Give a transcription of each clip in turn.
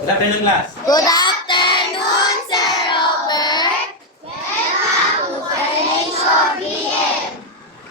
Good afternoon, class. Good afternoon, Sir Robert. Welcome to Coordination BM.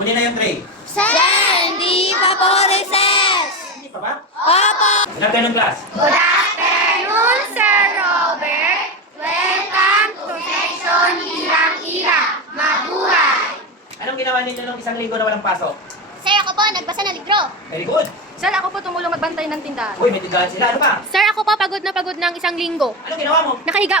Kunin na yung tray. Sir, hindi pa po recess. Hindi pa ba? Opo. Good afternoon, class. Good afternoon, Sir Robert. Welcome to Section Irang-Ira. Mabuhay. Anong ginawa ninyo nung isang linggo na walang pasok? Sir, ako po, nagbasa ng libro. Very good. Sir, ako po tumulong magbantay ng tindahan. Uy, may tindahan sila. Ano ba? Sir, ako po pagod na pagod ng isang linggo. Anong ginawa mo? Nakahiga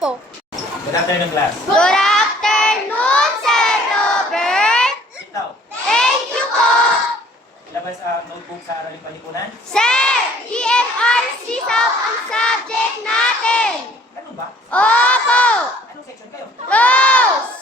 po. Good afternoon, class. Good afternoon, Sir Robert. Sit down. Thank you po. Ilabas ang notebook sa araling palipunan. Sir, EMRC South ang subject natin. Ano ba? Opo. Anong section kayo? Close.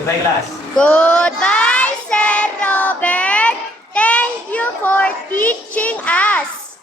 Goodbye, class. Goodbye, Sir Robert. Thank you for teaching us.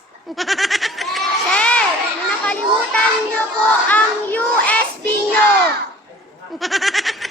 Sir, nakalimutan niyo po ang USB niyo.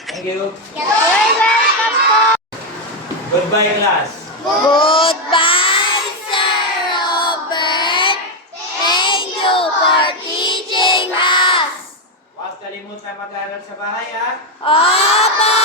Thank you. You're welcome po. Goodbye, class. Goodbye, Sir Robert. Thank you for teaching us. Huwag kalimutan mag-aaral sa bahay, ha? Opo.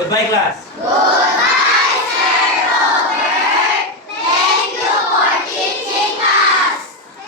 Goodbye, class. Goodbye, Sir Robert. Thank you for teaching us.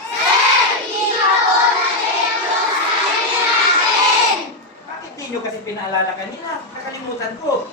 Sir, hindi na po na-check yung assignment natin. Bakit di nyo kasi pinaalala kanina? Nakalimutan ko.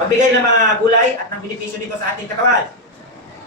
Pagbigay ng mga gulay at ng benepisyo dito sa ating katawan.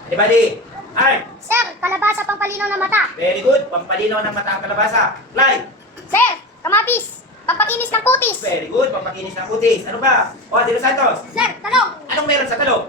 Anybody? Art. Sir, kalabasa pang palinaw ng mata. Very good. Pampalinaw ng mata ang kalabasa. Clyde. Sir, kamatis. Pampakinis ng kutis. Very good. Pampakinis ng kutis. Ano ba? O, Tino Santos. Sir, talong. Anong meron sa talong?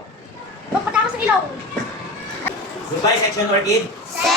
Pagpatako sa ilong. Goodbye, section orchid. Sir,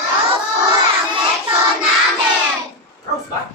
rose po ang section namin. Rose ba?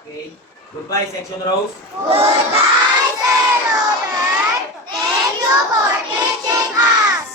Okay. Goodbye, section rose. Goodbye, Sir Robert. Thank you for teaching us.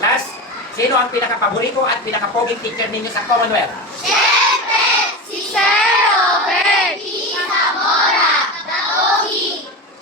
Class, sino ang pinaka-paborito at pinaka-poging teacher ninyo sa Commonwealth? Siyempre, si Sir Robert P. Zamora, the Pogi.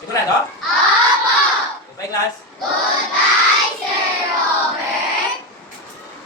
Sigurado? Opo. Goodbye, class. Goodbye, Sir Robert.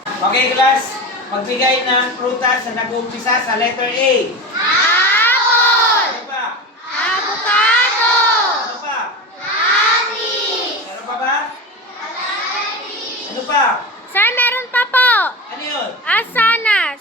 Okay, class. Magbigay ng prutas na nag-uumpisa sa letter A. Apple. Ano pa? Avocado. Ano pa? Honey. Ano pa ba? Ano pa? Sir, meron pa po. Ano yun? Asanas.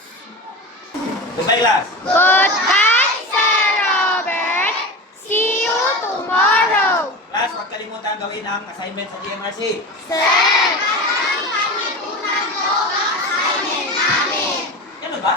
Goodbye, class. Goodbye, Sir Robert. See you tomorrow. Class, huwag kalimutan gawin ang assignment sa GMRC. Sir, kalimutan po ang assignment namin. Ano ba?